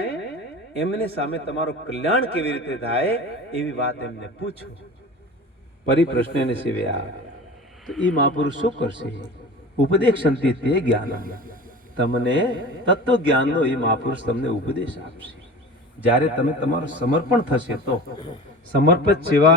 एमने सामे तमारो कल्याण केवी रीते थाय एवी वात एमने पूछो। परिप्रश्नेन सेवया तो ई महापुरुष शुं करशे? उपदेक्षंति ते ज्ञानम, तमने तत्व ज्ञाननो ई महापुरुष तमने उपदेश आपशे। જ્યારે તમે તમારું સમર્પણ થશે તો સમર્પિત સેવા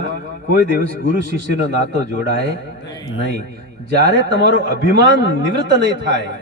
કોઈ દિવસ ગુરુ શિષ્યનો નાતો જોડાય નહીં. જ્યારે તમારું અભિમાન નિવૃત્ત નહીં થાય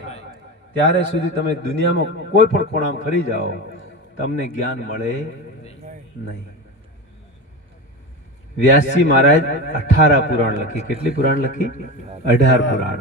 ત્યારે સુધી તમે દુનિયામાં કોઈ પણ ખૂણામાં ફરી જાઓ, તમને જ્ઞાન મળે નહીં. વ્યાસજી મહારાજ 18 પુરાણ લખી. કેટલી પુરાણ લખી? 18 પુરાણ.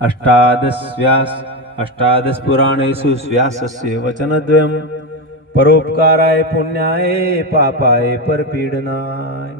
અષ્ટાદશ વ્યાસ અષ્ટાદશ પુરાણેષુ વ્યાસસ્ય વચનદ્વયમ પરોપકારાય પુણ્યાય પાપાય પરપીડનાય.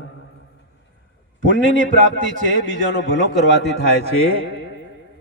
પુણ્યની પ્રાપ્તિ છે બીજાનો ભલો કરવાથી થાય છે,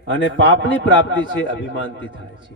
અને પાપની પ્રાપ્તિ છે અભિમાનથી થાય છે.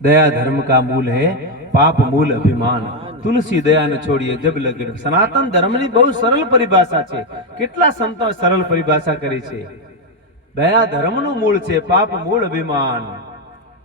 दया धर्म का मूल है, पाप मूल अभिमान. तुलसी दया न छोड़िए जब लगे. सनातन धर्म ની બહુ સરળ પરિભાષા છે. કેટલા સંતો સરળ પરિભાષા કરી છે. દયા ધર્મનું મૂળ છે, પાપ મૂળ અભિમાન.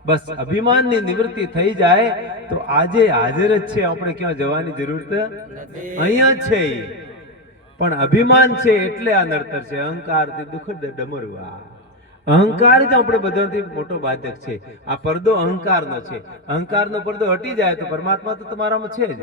બસ અભિમાન ની નિવૃત્તિ થઈ જાય તો આજે હાજર જ છે, આપણે ક્યાં જવાની જરૂર અહીંયા છે. પણ અભિમાન છે એટલે આ નડતર છે. અહંકાર થી દુઃખ ડમરવા. અહંકાર જ આપણે બધાથી મોટો બાધક છે. આ પડદો અહંકારનો છે. અહંકારનો પડદો હટી જાય તો પરમાત્મા તો તમારામાં છે જ.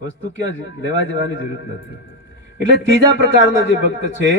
વસ્તુ ક્યાં લેવા જવાની જરૂર નથી. એટલે ત્રીજા પ્રકારનો જે ભક્ત છે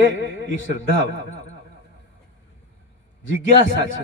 એ શ્રદ્ધા, जिज्ञासा છે,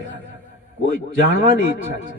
कोई जानवानी इच्छा है,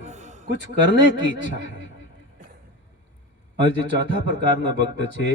कुछ करने की इच्छा है. और जो चौथा प्रकार में भक्त है,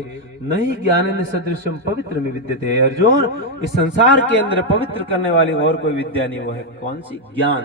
नहीं ज्ञान ने सदृशम पवित्र में विद्यते. अर्जुन, इस संसार के अंदर पवित्र करने वाली और कोई विद्या नहीं. वो है कौन सी? ज्ञान.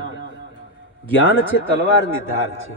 ज्ञान छे तलवार नी धार छे.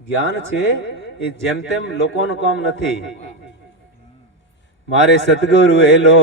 ज्ञान छे ए जेम तेम लोकोनो काम नथी. मारे सतगुरु एलो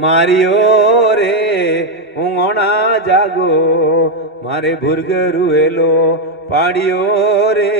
मारियो रे हूँ ओणा जागो, मारे भुरगरु एलो पाड़ियो रे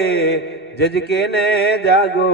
જજ કે ને જાગો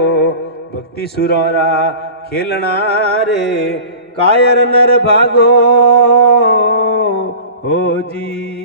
ભક્તિ સુરોરા ખેલણા રે કાયર નર ભાગો હોજી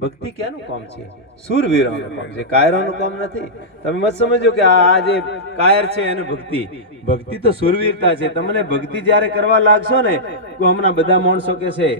ભક્તિ ક્યાંનું કામ છે સુરવીરોનું કામ છે કાયરોનું કામ નથી તમે મત સમજો કે આ જે કાયર છે એનું ભક્તિ ભક્તિ તો સુરવીરતા છે તમને ભક્તિ જ્યારે કરવા લાગશો ને તો હમણાં બધા માણસો કે છે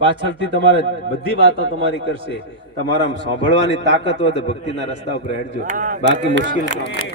પાછળથી તમારે બધી વાતો તમારી કરશે તમારા સાંભળવાની તાકાત હોય તો ભક્તિના રસ્તા ઉપર હેડજો બાકી મુશ્કેલ કામ છે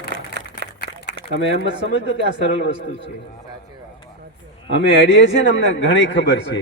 તમે એમ જ સમજો કે આ સરળ વસ્તુ છે અમે હેડીએ છીએ ને અમને ઘણી ખબર છે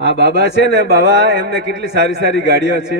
આ બાબા છે ને બાબા એમને કેટલી સારી સારી ગાડીઓ છે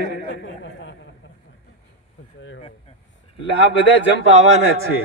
એટલે આ બધા જમ્પ આવવાના છે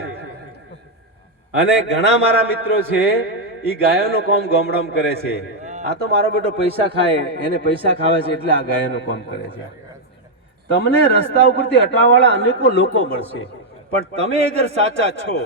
અને ઘણા મારા મિત્રો છે એ ગાયોનું કામ ગામડામાં કરે છે આ તો મારો બેટો પૈસા ખાય એને પૈસા ખાવા છે એટલે આ ગાયોનું કામ કરે છે તમને રસ્તા ઉપરથી હટાવવાળા અનેકો લોકો મળશે પણ તમે અગર સાચા છો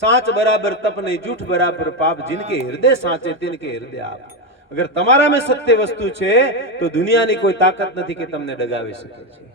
સાચ બરાબર તપ નહીં જૂઠ બરાબર પાપ जिनके हृदय साचे तिनके हृदय आप અગર તમારામાં સત્ય વસ્તુ છે તો દુનિયાની કોઈ તાકાત નથી કે તમને ડગાવી શકે છે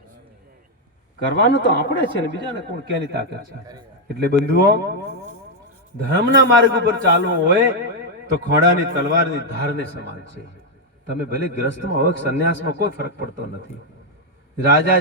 કરવાનું તો આપણે છે ને બીજાને કોણ કેની તાકાત છે એટલે બંધુઓ ધર્મના માર્ગ ઉપર ચાલવું હોય તો ખોડાની તલવારની ધારને સમાન છે તમે ભલે ગ્રસ્તમાં હોય સંન્યાસમાં કોઈ ફરક પડતો નથી રાજા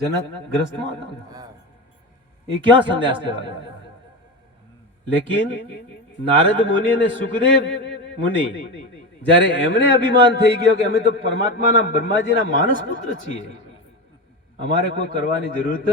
જનક ગ્રસ્તમાં હતા એ ક્યાં સંન્યાસ લેવા ગયા લેકિન નારદ મુનિ અને સુખદેવ મુનિ જ્યારે એમને અભિમાન થઈ ગયો કે અમે તો પરમાત્માના બ્રહ્માજીના માનસ પુત્ર છીએ અમારે કોઈ કરવાની જરૂરત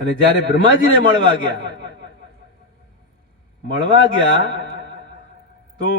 અને જ્યારે બ્રહ્માજીને મળવા ગયા તો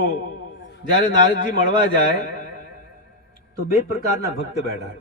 જ્યારે નારદજી મળવા જાય તો બે પ્રકારના ભક્ત બેઠા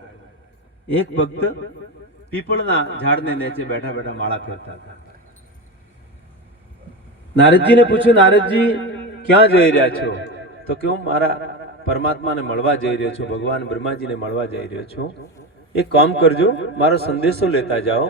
એક ભક્ત પીપળના ઝાડને નીચે બેઠા બેઠા માળા ફેરતા હતા નારદજીને પૂછ્યું નારદજી ક્યાં જઈ રહ્યા છો તો કે હું મારા પરમાત્માને મળવા જઈ રહ્યો છું ભગવાન બ્રહ્માજીને મળવા જઈ રહ્યો છું એક કામ કરજો મારો સંદેશો લેતા જાઓ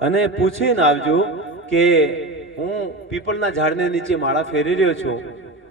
અને પૂછીને આવજો કે હું પીપળના ઝાડને નીચે માળા ફેરી રહ્યો છું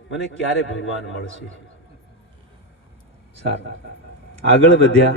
મને ક્યારે ભગવાન મળશે સારું આગળ વધ્યા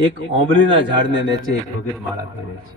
એક ઓંબલીના ઝાડને નીચે એક ભગત માળા ફેરે છે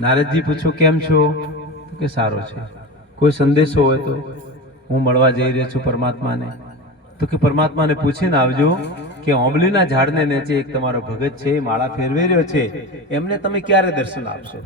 નારદજી પૂછો કેમ છો તો કે સારો છે કોઈ સંદેશો હોય તો હું મળવા જઈ રહ્યો છું પરમાત્માને તો કે પરમાત્માને પૂછીને આવજો કે ઓંબલીના ઝાડને નીચે એક તમારો ભગત છે માળા ફેરવી રહ્યો છે એમને તમે ક્યારે દર્શન આપશો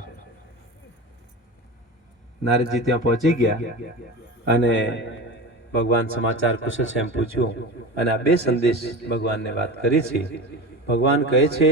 નારદજી ત્યાં પહોંચી ગયા અને ભગવાન સમાચાર પૂછે છે એમ પૂછ્યું અને આ બે સંદેશ ભગવાનને વાત કરી છે ભગવાન કહે છે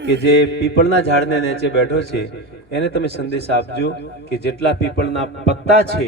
કે જે પીપળના ઝાડને નીચે બેઠો છે એને તમે સંદેશ આપજો કે જેટલા પીપળના પત્તા છે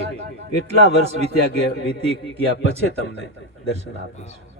એટલા વર્ષ વીતી ગયા પછી તમને દર્શન આપીશું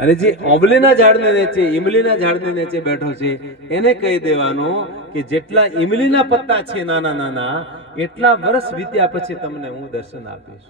અને જે ઓંબલીના ઝાડને નીચે ઈમલીના ઝાડને નીચે બેઠો છે એને કહી દેવાનું કે જેટલા ઈમલીના પત્તા છે નાના નાના એટલા વર્ષ વીત્યા પછી તમને હું દર્શન આપીશ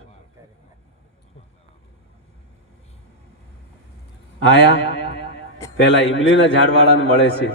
આયા પેલા ઈમલીના ઝાડવાળાને મળે છે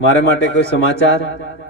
મારે માટે કોઈ સમાચાર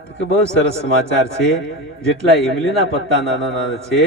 તો કે બહુ સરસ સમાચાર છે જેટલા ઈમલીના પત્તા નાના નાના છે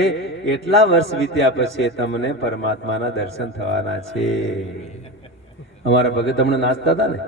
એટલા વર્ષ વીત્યા પછી તમને પરમાત્માના દર્શન થવાના છે અમારા ભગત હમણાં નાચતા હતા ને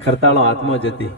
ખરતાળો હાથમાં જતી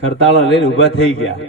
ખરતાળો લઈને ઉભા થઈ ગયા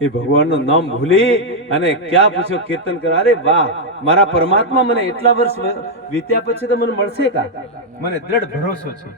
એ ભગવાનનું નામ ભૂલી અને ક્યાં પૂછો કીર્તન કરો અરે વાહ મારા પરમાત્મા મને એટલા વર્ષ વીત્યા પછી તો મને મળશે કા મને દ્રઢ ભરોસો છે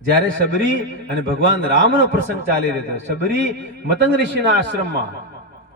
જ્યારે શબરી અને ભગવાન રામનો પ્રસંગ ચાલી રહ્યો હતો શબરી મતંગ ઋષિના આશ્રમમાં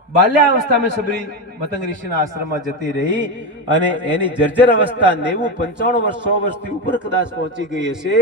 બાલ્યાવસ્થામાં શબરી મતંગ ઋષિના આશ્રમમાં જતી રહી અને એની જર્જર અવસ્થા 90 95 વર્ષ 100 વર્ષથી ઉપર કદાચ પહોંચી ગઈ હશે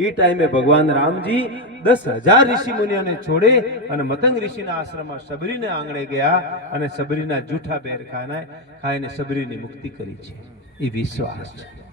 એ ટાઈમે ભગવાન રામજી 10,000 ઋષિ મુનિઓને છોડે અને મતંગ ઋષિના આશ્રમમાં શબરીને આંગણે ગયા અને શબરીના જૂઠા બેર ખાઈને શબરીની મુક્તિ કરી છે એ વિશ્વાસ છે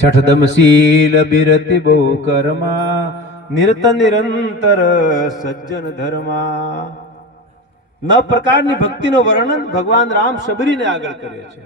છઠદમશીલ બિરતિ બહુ કર્મા નિરત નિરંતર સજ્જન ધર્મા ન પ્રકારની ભક્તિનો વર્ણન ભગવાન રામ શબરીને આગળ કરે છે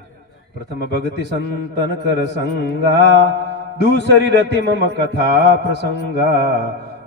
પ્રથમ ભક્તિ સંતન કર સંગા દૂસરી રતિ મમ કથા પ્રસંગા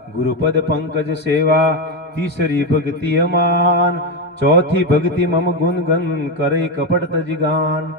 ગુરુપદ પંકજ સેવા તીસરી ભક્તિ અમાન ચોથી ભક્તિ મમ ગુણગન કરે કપટ તજિગાન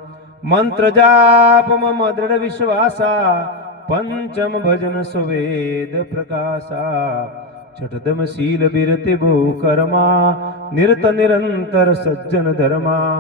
મંત્ર જાપ મમ દ્રઢ વિશ્વાસા પંચમ ભજન સુવેદ પ્રકાશા છઠદમ શીલ બિરતિ ભૂ કર્મા નિરત નિરંતર સજ્જન ધર્મા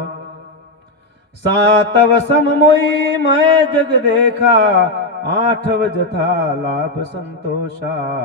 સાતવ સમમોઈ મય જગ દેખા આઠવ જથા લાભ સંતોષા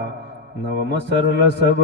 નવમ સરલ સબ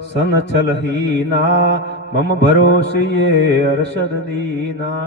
સન છલ હીના મમ ભરોષિયે અરશદ દીના.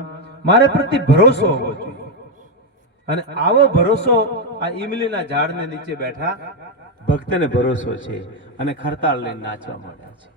મારે પ્રતિ ભરોસો હોવો જોઈએ અને આવો ભરોસો આ ઈમલીના ઝાડને નીચે બેઠા ભક્તને ભરોસો છે અને ખરતાળ લઈને નાચવા માંડ્યા છે.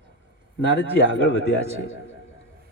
નારદજી આગળ વધ્યા છે,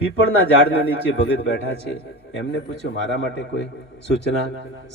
પીપળના ઝાડને નીચે ભગત બેઠા છે. એમને પૂછ્યું મારા માટે કોઈ સૂચના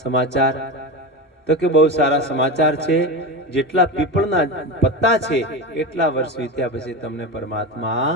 સમાચાર? તો કે બહુ સારા સમાચાર છે, જેટલા પીપળના પત્તા છે એટલા વર્ષ વીત્યા પછી તમને પરમાત્મા.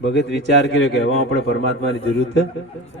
ભગત વિચાર કર્યો કે હવે આપણે પરમાત્માની જરૂર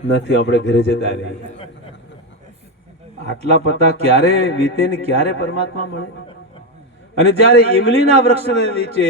નથી, આપણે ઘરે જતા રહીએ. આટલા પત્તા ક્યારે વીતે ને ક્યારે પરમાત્મા મળે? અને જ્યારે ઈમલીના વૃક્ષને નીચે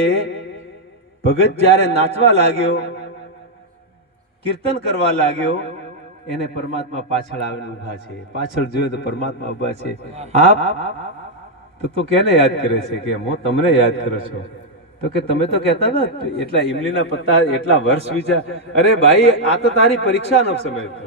ભગત જ્યારે નાચવા લાગ્યો, કીર્તન કરવા લાગ્યો, એને પરમાત્મા પાછળ આવીને ઉભા છે. પાછળ જોયું તો પરમાત્મા ઉભા છે. આપ તો કેને યાદ કરે છે? કે હું તમને યાદ કરું છું. તો કે તમે તો કહેતા હતા એટલા ઈમલીના પત્તા એટલા વર્ષ વિચાર. અરે ભાઈ, આ તો તારી પરીક્ષાનો સમય હતો,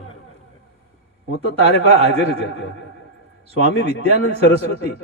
હું તો તારે પાસે હાજર જ હતો. સ્વામી વિદ્યાનંદ સરસ્વતી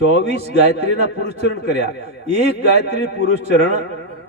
24 ગાયત્રીના પુરુષચરણ કર્યા. એક ગાયત્રી પુરુષચરણ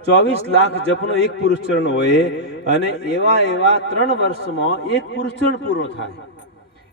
24 લાખ જપનો એક પુરુષચરણ હોય અને એવા 3 વર્ષમાં એક પુરુષચરણ પૂરો થાય.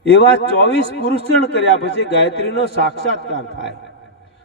એવા 24 પુરુષચરણ કર્યા પછી ગાયત્રીનો સાક્ષાત્કાર થાય.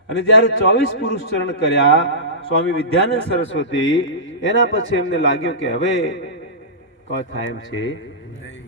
અને જ્યારે 24 પુરુષચરણ કર્યા સ્વામી વિદ્યાનંદ સરસ્વતી, એના પછી એમને લાગ્યું કે હવે કોઈ થાય એમ છે,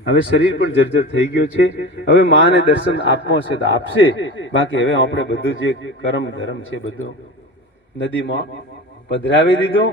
હવે શરીર પણ જર્જર થઈ ગયું છે, હવે માને દર્શન આપવો છે તો આપશે, બાકી હવે આપણે બધું જે કર્મ ધર્મ છે બધું નદીમાં પધરાવી દીધું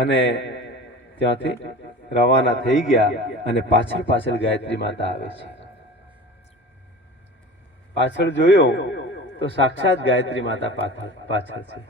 અને ત્યાંથી રવાના થઈ ગયા. અને પાછળ ગાયત્રી માતા આવે છે. પાછળ જોયો તો સાક્ષાત ગાયત્રી માતા પાછળ છે.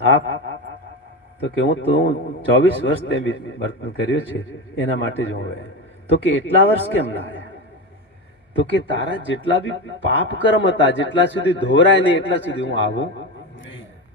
આપ તો કે હું તો 24 વર્ષ તેમ વર્તન કર્યું છે એના માટે જ હું. તો કે એટલા વર્ષ કેમ ના આવ્યા? તો કે તારા જેટલા બી પાપ કર્મ હતા, જેટલા સુધી ધોરાય નહીં એટલા સુધી હું આવું.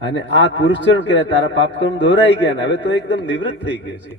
અને આ પુરુષચરણ કર્યા, તારા પાપ કર્મ ધોરાઈ ગયા ને હવે તો એકદમ નિવૃત્ત થઈ ગયો છે,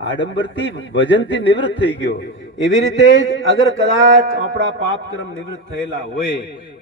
આડંબરથી વજનથી નિવૃત્ત થઈ ગયો. એવી રીતે અગર કદાચ આપણા પાપ કર્મ નિવૃત્ત થયેલા હોય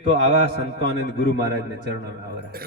તો આવા સંતોને ગુરુ મહારાજને ચરણોમાં અવરાય,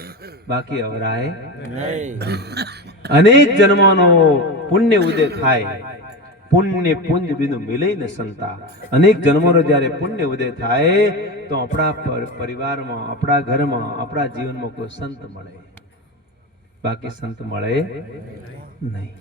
બાકી અવરાય નહીં. અનેક જન્મોનો પુણ્ય ઉદય થાય, પુણ્ય પુંજ બિનુ મિલે ને સંતા. અનેક જન્મોનો જ્યારે પુણ્ય ઉદય થાય તો આપણા પરિવારમાં, આપણા ઘરમાં, આપણા જીવનમાં કોઈ સંત મળે, બાકી સંત મળે નહીં.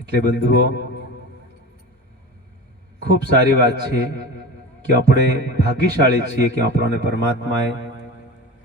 એટલે બંધુઓ, ખૂબ સારી વાત છે કે આપણે ભાગ્યશાળી છીએ કે આપણને પરમાત્માએ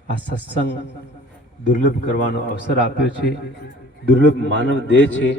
આ સત્સંગ દુર્લભ કરવાનો અવસર આપ્યો છે. દુર્લભ માનવ દેહ છે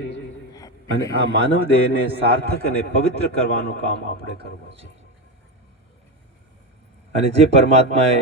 અને આ માનવ દેહને સાર્થક અને પવિત્ર કરવાનું કામ આપણે કરવું છે. અને જે પરમાત્માએ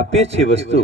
આપે છે વસ્તુ,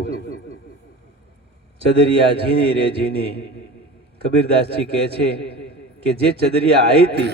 ચદરિયા ઝીની રે ઝીની, કબીરદાસજી કહે છે કે જે ચદરિયા આવી હતી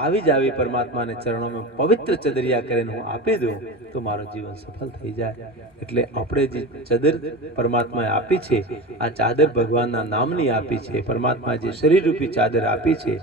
આવી જ આવી પરમાત્માને ચરણોમાં પવિત્ર ચદરિયા કરીને હું આપી દઉં તો મારું જીવન સફળ થઈ જાય. એટલે આપણે જે ચદર પરમાત્માએ આપી છે, આ ચાદર ભગવાનના નામની આપી છે, પરમાત્માએ જે શરીર રૂપી ચાદર આપી છે,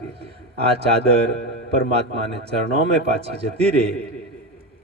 આ ચાદર પરમાત્માને ચરણોમાં પાછી જતી રહે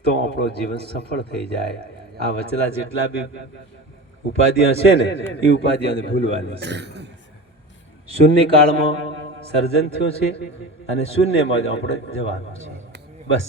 તો આપણું જીવન સફળ થઈ જાય. આ વચલા જેટલા બી ઉપાધિઓ છે ને એ ઉપાધિઓને ભૂલવાની છે. શૂન્ય કાળમાં સર્જન થયું છે અને શૂન્યમાં જ આપણે જવાનું છે. બસ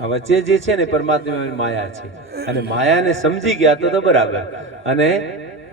આ વચ્ચે જે છે ને પરમાત્માની માયા છે અને માયાને સમજી ગયા તો બરાબર. અને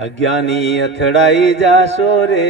અજ્ઞાની અથડાઈ જાશો રે,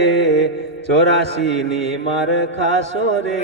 84 ની માર ખાશો રે,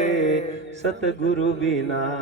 સતગુરુ બીના.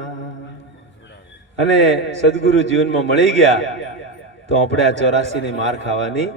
અને સદગુરુ જીવનમાં મળી ગયા તો આપણે આ 84 ની માર ખાવાની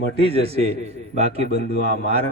મટી જશે. બાકી બંધુ આ માર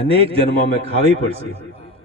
અનેક જન્મોમાં ખાવી પડશે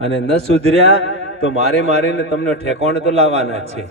અને ન સુધર્યા તો મારીને તમને ઠેકોણે તો લાવવાના છે.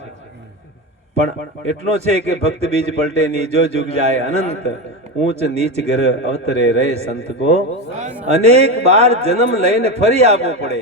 પણ એટલો છે કે ભક્ત બીજ પલટે ની, જો જુગ જાય અનંત, ઊંચ નીચ ઘર અવતરે રહે સંત કો. અનેક બાર જન્મ લઈને ફરી આવવો પડે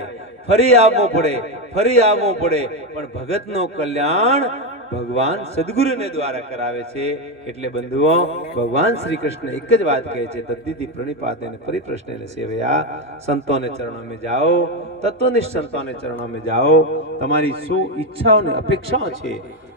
ફરી આવવું પડે, ફરી આવવું પડે, પણ ભગતનું કલ્યાણ ભગવાન સદગુરુને દ્વારા કરાવે છે. એટલે બંધુઓ, ભગવાન શ્રી કૃષ્ણ એક જ વાત કહે છે, તદ્દિતિ પ્રણિપાતેન પરિપ્રશ્નેન સેવયા. સંતોને ચરણોમાં જાઓ, તત્વનિષ્ઠ સંતોને ચરણોમાં જાઓ. તમારી શું ઈચ્છાઓ અને અપેક્ષાઓ છે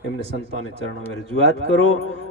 એમને સંતોને ચરણોમાં રજૂઆત કરો,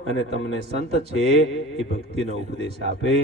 અને તમને સંત છે એ ભક્તિનો ઉપદેશ આપે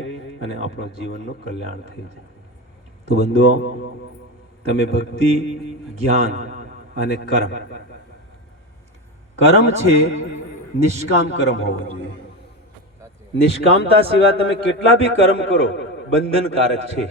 અને આપણો જીવનનું કલ્યાણ થઈ જાય. તો બંધુઓ, તમે ભક્તિ, જ્ઞાન અને કર્મ, કર્મ છે નિષ્કામ કર્મ હોવું જોઈએ. નિષ્કામતા સિવાય તમે કેટલા બી કર્મ કરો બંધનકારક છે.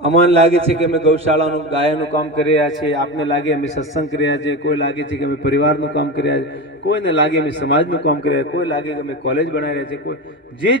અમને લાગે છે કે અમે ગૌશાળાનું ગાયનું કામ કરી રહ્યા છીએ, આપને લાગે અમે સત્સંગ કરી રહ્યા છીએ, કોઈ લાગે છે કે અમે પરિવારનું કામ કરી રહ્યા છીએ, કોઈને લાગે અમે સમાજનું કામ કરી રહ્યા છીએ, કોઈ લાગે કે અમે કોલેજ બનાવી રહ્યા છીએ, કોઈ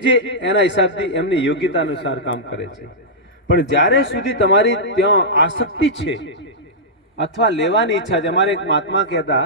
જે એના હિસાબથી એમની યોગ્યતા અનુસાર કામ કરે છે. પણ જ્યારે સુધી તમારી ત્યાં આસક્તિ છે અથવા લેવાની ઈચ્છા છે, અમારે એક મહાત્મા કહેતા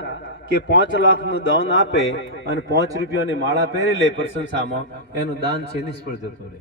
કે 5 લાખનું દાન આપે અને 5 રૂપિયાની માળા પહેરી લે પ્રશંસામાં, એનું દાન છે નિષ્ફળ જતું રહે.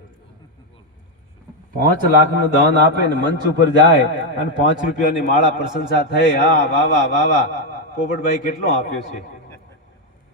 5 લાખનું દાન આપે ને મંચ ઉપર જાય અને 5 રૂપિયાની માળા પ્રશંસા થઈ, હા વાહ વાહ વાહ વાહ, પોપટભાઈ કેટલો આપ્યો છે,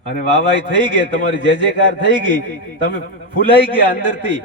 અને વાહવાઈ થઈ ગઈ, તમારી જય જયકાર થઈ ગઈ, તમે ફૂલાઈ ગયા અંદરથી,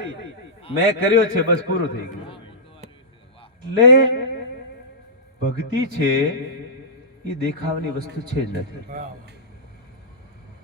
મેં કર્યો છે, બસ પૂરું થઈ ગયું. એટલે ભક્તિ છે એ દેખાવાની વસ્તુ છે જ નથી.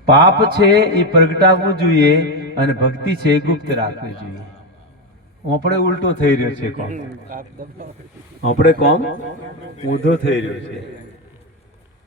પાપ છે એ પ્રગટાવવું જોઈએ અને ભક્તિ છે એ ગુપ્ત રાખવી જોઈએ. આપણે ઉલટો થઈ રહ્યો છે, કોમ આપણે કોમ ઊંધો થઈ રહ્યો છે.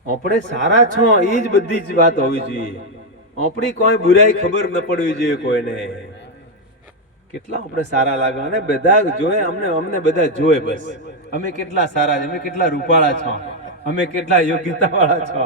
આપણે સારા છો એ જ બધી જ વાત હોવી જોઈએ. આપણી કોઈ બુરાઈ ખબર ન પડવી જોઈએ કોઈને. કેટલા આપણે સારા લાગે અને બધા જોયે, અમને બધા જોવે, બસ અમે કેટલા સારા છે, અમે કેટલા રૂપાળા છો, અમે કેટલા યોગ્યતા વાળા છો.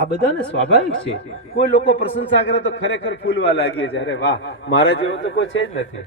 આ બધાને સ્વાભાવિક છે. કોઈ લોકો પ્રશંસા કરે તો ખરેખર ફૂલવા લાગીએ છે, અરે વાહ મારા જેવો તો કોઈ છે જ નથી.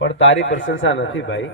પણ તારી પ્રશંસા નથી ભાઈ,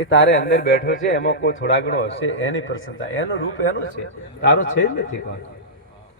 એ તારે અંદર બેઠો છે, એમાં કોઈ થોડા ઘણો હશે, એની પ્રશંસા, એનું રૂપ એનું છે, તારો છે જ નથી કોઈ.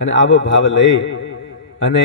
અને આવો ભાવ લઈ અને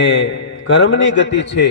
કર્મની ગતિ છે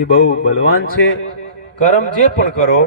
એ બહુ બલવાન છે. કર્મ જે પણ કરો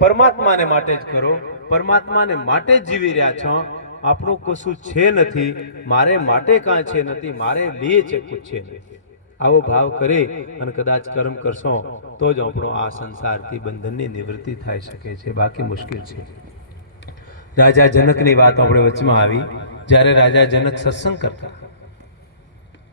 પરમાત્માને માટે જ કરો, પરમાત્માને માટે જ જીવી રહ્યા છો. આપણું કશું છે નથી, મારે માટે કાંઈ છે નથી, મારે લીએ છે કુછ છે નહીં. આવો ભાવ કરી અને કદાચ કર્મ કરશો તો જ આપણો આ સંસારથી બંધનની નિવૃત્તિ થઈ શકે છે, બાકી મુશ્કેલ છે. રાજા જનકની વાત આપણે વચમાં આવી. જ્યારે રાજા જનક સત્સંગ કરતા,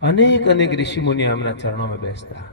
અનેક અનેક ઋષિ મુનિ એમના ચરણોમાં બેસતા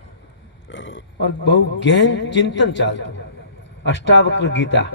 और બહુ ગહેન ચિંતન ચાલતું. અષ્ટાવક્ર ગીતા,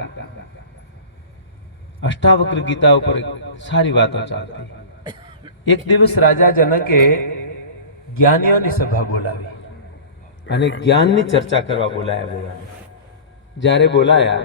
અષ્ટાવક્ર ગીતા ઉપર સારી વાતો ચાલતી. એક દિવસ રાજા જનકે જ્ઞાનીઓની સભા બોલાવી અને જ્ઞાનની ચર્ચા કરવા બોલાયા. જ્યારે બોલાયા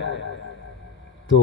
તો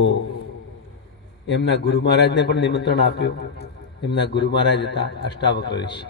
એમના ગુરુ મહારાજને પણ નિમંત્રણ આપ્યું. એમના ગુરુ મહારાજ હતા અષ્ટાવક્ર ઋષિ.